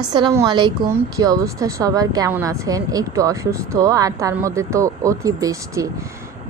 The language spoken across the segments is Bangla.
আসসালামু আলাইকুম। কি অবস্থা সবার, কেমন আছেন? একটু অসুস্থ, আর তার মধ্যে তো অতি বৃষ্টি,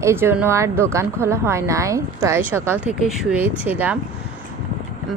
এই জন্য আর দোকান খোলা হয় নাই। প্রায় সকাল থেকে শুয়েই ছিলাম।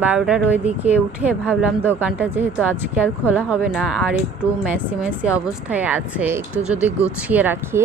12টার ওই দিকে উঠে ভাবলাম দোকানটা যেহেতু আজকে আর খোলা হবে না, আর একটু মেসি মেসি অবস্থায় আছে, একটু যদি গুছিয়ে রাখি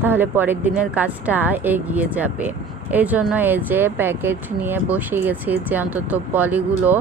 তাহলে পরের দিনের কাজটা এগিয়ে যাবে। এই জন্য এই যে প্যাকেট নিয়ে বসে গেছি, যে অন্তত পলিগুলো,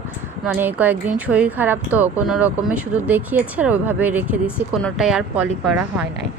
মানে কয়েকদিন শরীর খারাপ তো কোনো রকমে শুধু দেখিয়েছে আর ওইভাবে রেখে দিছি, কোনোটাই আর পলি করা হয় নাই।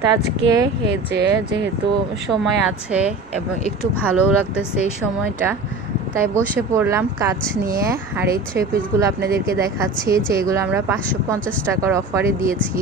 তো আজকে এই যে যেহেতু সময় আছে এবং একটু ভালোও লাগতেছে এই সময়টা, তাই বসে পড়লাম কাজ নিয়ে। আর এই থ্রি পিসগুলো আপনাদেরকে দেখাচ্ছি, যে এগুলো আমরা 550 টাকার অফারে দিয়েছি,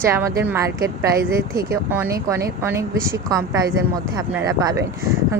যা আমাদের মার্কেট প্রাইসের থেকে অনেক অনেক অনেক বেশি কম প্রাইসের মধ্যে আপনারা পাবেন।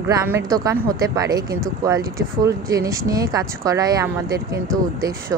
গ্রামের দোকান হতে পারে, কিন্তু কোয়ালিটিফুল জিনিস নিয়ে কাজ করাই আমাদের কিন্তু উদ্দেশ্য।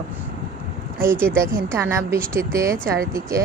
এই যে দেখেন, টানা বৃষ্টিতে চারিদিকে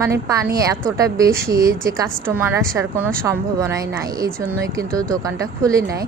মানে পানি এতটা বেশি যে কাস্টমার আসার কোনো সম্ভাবনাই নাই, এই জন্যই কিন্তু দোকানটা খুলে নেয়।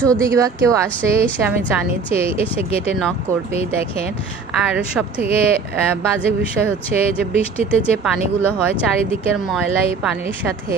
যদি বা কেউ আসে, এসে আমি জানি যে এসে গেটে নক করবেই। দেখেন, আর সব থেকে বাজে বিষয় হচ্ছে যে বৃষ্টিতে যে পানিগুলো হয়, চারিদিকের ময়লা এই পানির সাথে,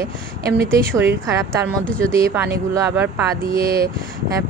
এমনিতেই শরীর খারাপ, তার মধ্যে যদি এই পানিগুলো আবার পা দিয়ে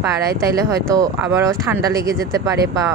পাড়ায়, তাইলে হয়তো আবারও ঠান্ডা লেগে যেতে পারে বা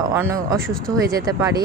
অসুস্থ হয়ে যেতে পারি।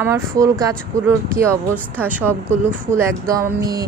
আমার ফুল গাছগুলোর কি অবস্থা, সবগুলো ফুল একদমই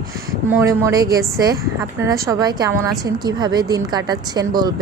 মরে মরে গেছে। আপনারা সবাই কেমন আছেন, কিভাবে দিন কাটাচ্ছেন বলবেন।